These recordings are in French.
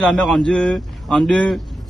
La mer en deux,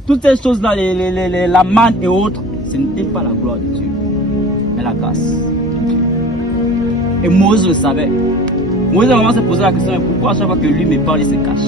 toutes ces choses-là, la manne et autres, ce n'était pas la gloire de Dieu, mais la grâce de Dieu. Et Moïse le savait. Moïse à un moment s'est posé la question, pourquoi à chaque fois que lui me parle, il se cache?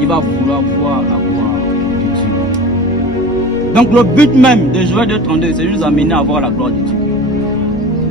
Il va vouloir voir la gloire de Dieu. Donc le but même de Joël 2:32, c'est de nous amener à voir la gloire de Dieu.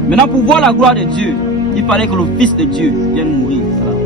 Maintenant, pour voir la gloire de Dieu, il fallait que le Fils de Dieu vienne mourir à la croix.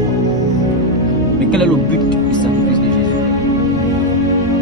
Mais quel est le but du sacrifice de Jésus?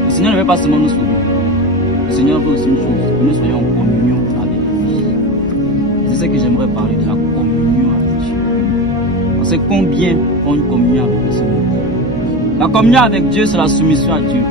Le Seigneur ne veut pas seulement nous sauver. Le Seigneur veut aussi une chose, que nous soyons en communion avec lui. C'est ce que j'aimerais parler, de la communion avec Dieu. On sait combien ont une communion avec le Seigneur. La communion avec Dieu, c'est la soumission à Dieu.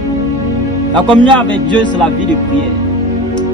La communion avec Dieu, c'est la vie de prière.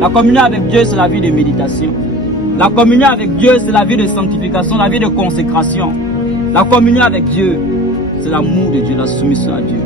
La communion avec Dieu, c'est la vie de méditation. La communion avec Dieu, c'est la vie de sanctification, la vie de consécration. La communion avec Dieu, c'est l'amour de Dieu, la soumission à Dieu.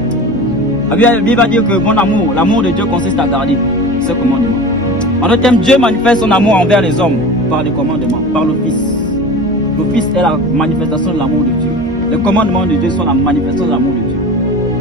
La Bible va dire que mon amour, l'amour de Dieu consiste à garder ses commandements. En d'autres termes, Dieu manifeste son amour envers les hommes par les commandements, par le Fils. Le Fils est la manifestation de l'amour de Dieu. Les commandements de Dieu sont la manifestation de l'amour de Dieu.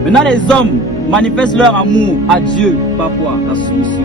Maintenant, les hommes manifestent leur amour à Dieu par quoi? La soumission.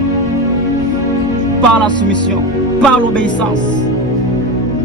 Par la soumission, par l'obéissance.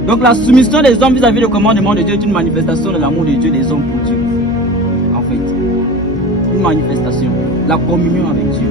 Donc la soumission des hommes vis-à-vis du commandement de Dieu est une manifestation de l'amour de Dieu des hommes pour Dieu. En fait, une manifestation, la communion avec Dieu.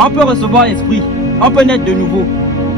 On peut recevoir l'Esprit, on peut naître de nouveau,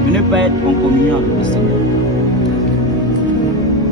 mais ne pas être en communion avec le Seigneur.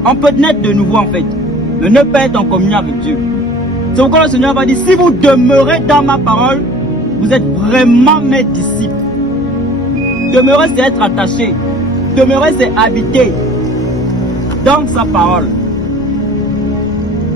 On peut naître de nouveau en fait, mais ne pas être en communion avec Dieu. C'est pourquoi le Seigneur va dire, si vous demeurez dans ma parole, vous êtes vraiment mes disciples. Demeurer, c'est être attaché. Demeurer, c'est habiter dans sa parole.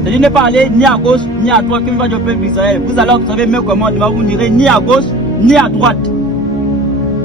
C'est-à-dire ne pas aller ni à gauche, ni à droite, comme va dire au peuple d'Israël. Vous allez observer mes commandements, vous n'irez ni à gauche, ni à droite.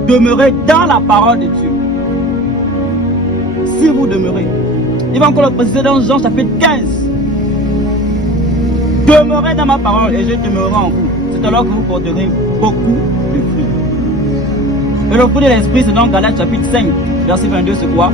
Demeurez dans la parole de Dieu. Si vous demeurez. Il va encore le préciser dans Jean chapitre 15. Demeurez dans ma parole et je demeurerai en vous. C'est alors que vous porterez beaucoup de fruits. Et le fruit de l'esprit, c'est dans Galates chapitre 5, verset 22, c'est quoi?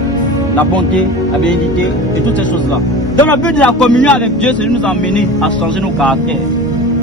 La bonté, la bénédiction et toutes ces choses-là. Donc le but de la communion avec Dieu, c'est de nous emmener à changer nos caractères,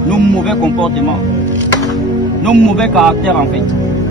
nos mauvais comportements, nos mauvais caractères en fait,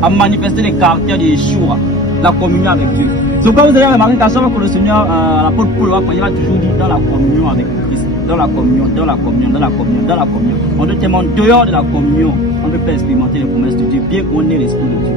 à manifester les caractères de Yeshua, la communion avec Dieu. C'est pourquoi vous allez remarquer qu'à chaque fois que le Seigneur, l'apôtre Paul va parler, il va toujours dire dans la communion avec le Christ, dans la communion, dans la communion, dans la communion, dans la communion. On doit tellement dehors de la communion, on ne peut pas expérimenter les promesses de Dieu, bien qu'on ait l'Esprit de Dieu.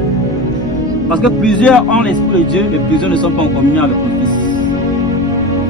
Parce que plusieurs ont l'Esprit de Dieu, mais plusieurs ne sont pas en communion avec le Fils.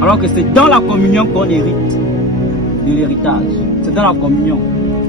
Alors que c'est dans la communion qu'on hérite de l'héritage. C'est dans la communion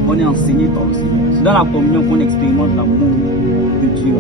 qu'on est enseigné par le Seigneur. C'est dans la communion qu'on expérimente l'amour de Dieu.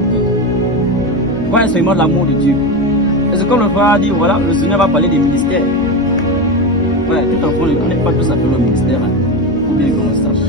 Qu'on expérimente l'amour de Dieu. Et c'est comme le frère a dit, voilà, le Seigneur va parler des ministères. Ouais, tout enfant ne connaît pas tout ça fait le ministère. Il faut bien qu'on le sache.